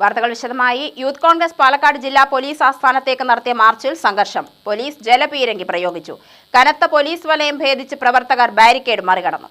വാർത്തകൾ വിശദമായി. യൂത്ത് കോൺഗ്രസ് പാലക്കാട് ജില്ലാ പോലീസ് ആസ്ഥാനത്തേക്ക് നടത്തിയ മാർച്ചിൽ സംഘർഷം. പോലീസ് ജലപീരങ്കി പ്രയോഗിച്ചു. കനത്ത പോലീസ് വലയം ഭേദിച്ച് പ്രവർത്തകർ ബാരിക്കേഡ് മറികടന്നു.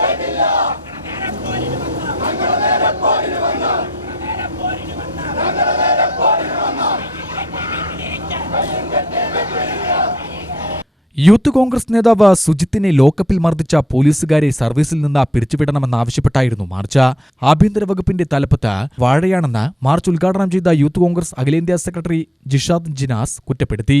യൂത്ത് കോൺഗ്രസ് നേതാവ് സുജിത്തിനെ ലോക്കപ്പിൽ മർദ്ദിച്ച പോലീസുകാരെ സർവീസിൽ നിന്ന് പിരിച്ചുവിടണമെന്നാവശ്യപ്പെട്ടായിരുന്നു മാർച്ച്. ആഭ്യന്തര വകുപ്പിന്റെ തലപ്പത്ത് വാഴയാണെന്ന് മാർച്ച് ഉദ്ഘാടനം ചെയ്ത യൂത്ത് കോൺഗ്രസ് അഖിലേന്ത്യാ സെക്രട്ടറി ജിഷാദ് ജിനാസ് കുറ്റപ്പെടുത്തി.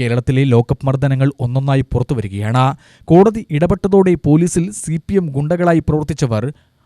കേരളത്തിലെ ലോക്കപ്പ് മർദ്ദനങ്ങൾ ഒന്നൊന്നായി പുറത്തുവരികയാണ്. കോടതി ഇടപെട്ടതോടെ പോലീസിൽ CPM ഗുണ്ടകളായി പ്രവർത്തിച്ചവർ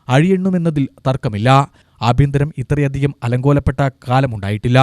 അഴിയെണ്ണുമെന്നതിൽ തർക്കമില്ല. ആഭ്യന്തരം ഇത്രയധികം അലങ്കോലപ്പെട്ട കാലമുണ്ടായിട്ടില്ല.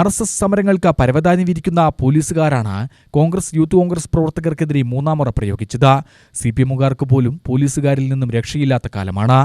RSS സമരങ്ങൾക്ക് പരവതാനി വിരിക്കുന്ന പോലീസുകാരാണ് യൂത്ത് കോൺഗ്രസ് പ്രവർത്തകർക്കെതിരെ മൂന്നാം മുറ പ്രയോഗിച്ചത്. CPMകാർക്ക് പോലും പോലീസുകാരിൽ നിന്നും രക്ഷയില്ലാത്ത കാലമാണ്.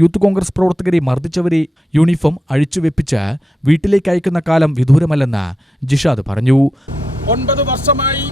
യൂത്ത് കോൺഗ്രസ് പ്രവർത്തകരെ മർദ്ദിച്ചവരെ യൂണിഫോം അഴിച്ചുവെപ്പിച്ച് വീട്ടിലേക്ക് അയക്കുന്ന കാലം വിദൂരമല്ലെന്ന് ജിഷാദ് പറഞ്ഞു. 9 വർഷമായി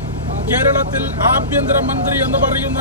കേരളത്തിൽ ആഭ്യന്തരമന്ത്രി എന്ന് പറയുന്ന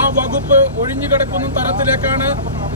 ആ വകുപ്പ് ഒഴിഞ്ഞുകിടക്കുന്ന തരത്തിലേക്കാണ്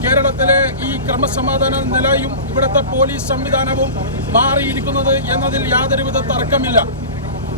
കേരളത്തിലെ ഈ ക്രമസമാധാന നിലയും ഇവിടുത്തെ പോലീസ് സംവിധാനവും മാറിയിരിക്കുന്നത് എന്നതിൽ യാതൊരുവിധ തർക്കമില്ല.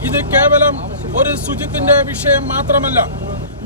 ഇത് കേവലം ഒരു സുജിത്തിന്റെ വിഷയം മാത്രമല്ല.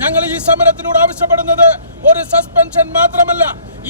ഞങ്ങൾ ഈ സമരത്തിലൂടെ ആവശ്യപ്പെടുന്നത് ഒരു സസ്പെൻഷൻ മാത്രമല്ല,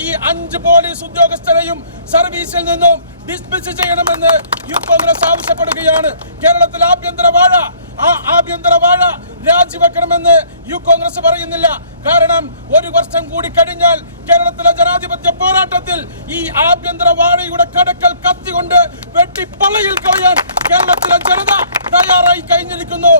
ഈ 5 പോലീസ് ഉദ്യോഗസ്ഥരെയും സർവീസിൽ നിന്നും ഡിസ്മിസ് ചെയ്യണമെന്ന് യൂത്ത് കോൺഗ്രസ് ആവശ്യപ്പെടുകയാണ്. കേരളത്തിൽ ആഭ്യന്തര വാഴ രാജിവെക്കണമെന്ന് യൂത്ത് കോൺഗ്രസ് പറയുന്നില്ല. കാരണം 1 വർഷം കൂടി കഴിഞ്ഞാൽ കേരളത്തിലെ ജനാധിപത്യ പോരാട്ടത്തിൽ ഈ ആഭ്യന്തര വാഴയുടെ കടക്കൽ കത്തികൊണ്ട് വെട്ടിപ്പള്ളയിൽ കളയാൻ കേരളത്തിലെ ജനത തയ്യാറായി കഴിഞ്ഞിരിക്കുന്നു.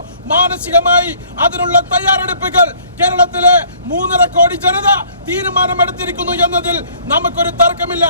മാനസികമായി അതിനുള്ള തയ്യാറെടുപ്പുകൾ കേരളത്തിലെ 3.5 കോടി ജനത തീരുമാനമെടുത്തിരിക്കുന്നു എന്നതിൽ നമുക്കൊരു തർക്കമില്ല.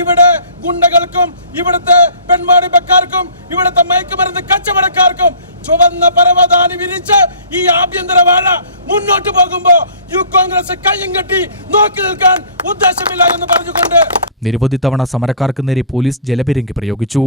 ഇവിടെ ഗുണ്ടകൾക്കും ഇവിടുത്തെ പെൺവാണിഭക്കാർക്കും ഇവിടുത്തെ മയക്കുമരുന്ന് കച്ചവടക്കാർക്കും ചുവന്ന പരവതാനി വിരിച്ച് ഈ ആഭ്യന്തര വാഴ മുന്നോട്ട് പോകുമ്പോ യൂത്ത് കോൺഗ്രസ് കയ്യും കെട്ടി നോക്കി നിൽക്കാൻ ഉദ്ദേശമില്ല എന്ന് പറഞ്ഞുകൊണ്ട് നിരവധി തവണ സമരക്കാർക്ക് നേരെ പോലീസ് ജലപീരങ്കി പ്രയോഗിച്ചു.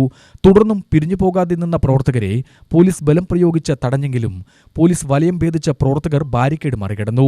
തുടർന്നും പിരിഞ്ഞു പോകാതെ നിന്ന പ്രവർത്തകരെ പോലീസ് ബലം പ്രയോഗിച്ച് തടഞ്ഞെങ്കിലും പോലീസ് വലയം ഭേദിച്ച പ്രവർത്തകർ ബാരിക്കേഡ് മറികടന്നു.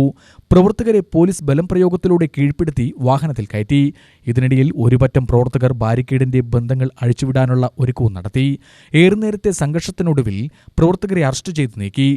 പ്രവർത്തകരെ പോലീസ് ബലം പ്രയോഗത്തിലൂടെ കീഴ്പ്പെടുത്തി വാഹനത്തിൽ കയറ്റി. ഇതിനിടയിൽ ഒരു പറ്റം പ്രവർത്തകർ ബാരിക്കേഡിന്റെ ബന്ധങ്ങൾ അഴിച്ചുവിടാനുള്ള ഒരുക്കവും നടത്തി. ഏറെ നേരത്തെ സംഘർഷത്തിനൊടുവിൽ പ്രവർത്തകരെ അറസ്റ്റ് ചെയ്ത് നീക്കി.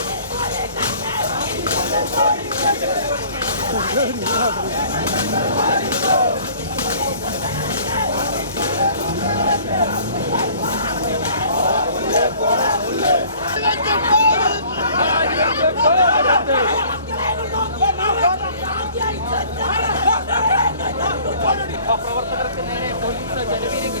പ്രവർത്തകർക്ക് നേരെ പോലീസ് ജലപീരങ്കി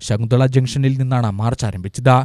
ശകുന്തള ജംഗ്ഷനിൽ നിന്നാണ് മാർച്ച് ആരംഭിച്ചത്.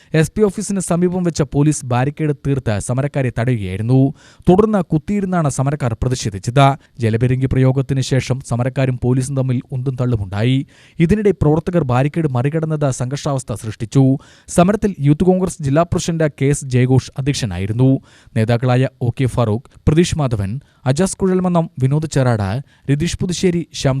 SP ഓഫീസിന് സമീപം വെച്ച പോലീസ് ബാരിക്കേഡ് തീർത്ത് സമരക്കാരെ തടയുകയായിരുന്നു. തുടർന്ന് കുത്തിയിരുന്നാണ് സമരക്കാർ പ്രതിഷേധിച്ചത്. ജലപീരങ്കി പ്രയോഗത്തിന് ശേഷം സമരക്കാരും പോലീസും തമ്മിൽ ഉന്തും തള്ളുമുണ്ടായി. ഇതിനിടെ പ്രവർത്തകർ ബാരിക്കേഡ് മറികടന്നത് സംഘർഷാവസ്ഥ സൃഷ്ടിച്ചു. സമരത്തിൽ യൂത്ത് കോൺഗ്രസ് ജില്ലാ പ്രസിഡന്റ് KS ജയഘോഷ് അധ്യക്ഷനായിരുന്നു. നേതാക്കളായ OK Farooq, Pratheesh Madhavan, Ajaz Kuzhalmannam, Vinod Cherad, Ratheesh Puthussery, Shyam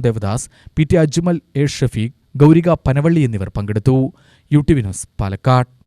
Devdas, PT Ajmal, A Shafeeq, Gaurika പനവള്ളി എന്നിവർ പങ്കെടുത്തു. UTV news, Palakkad.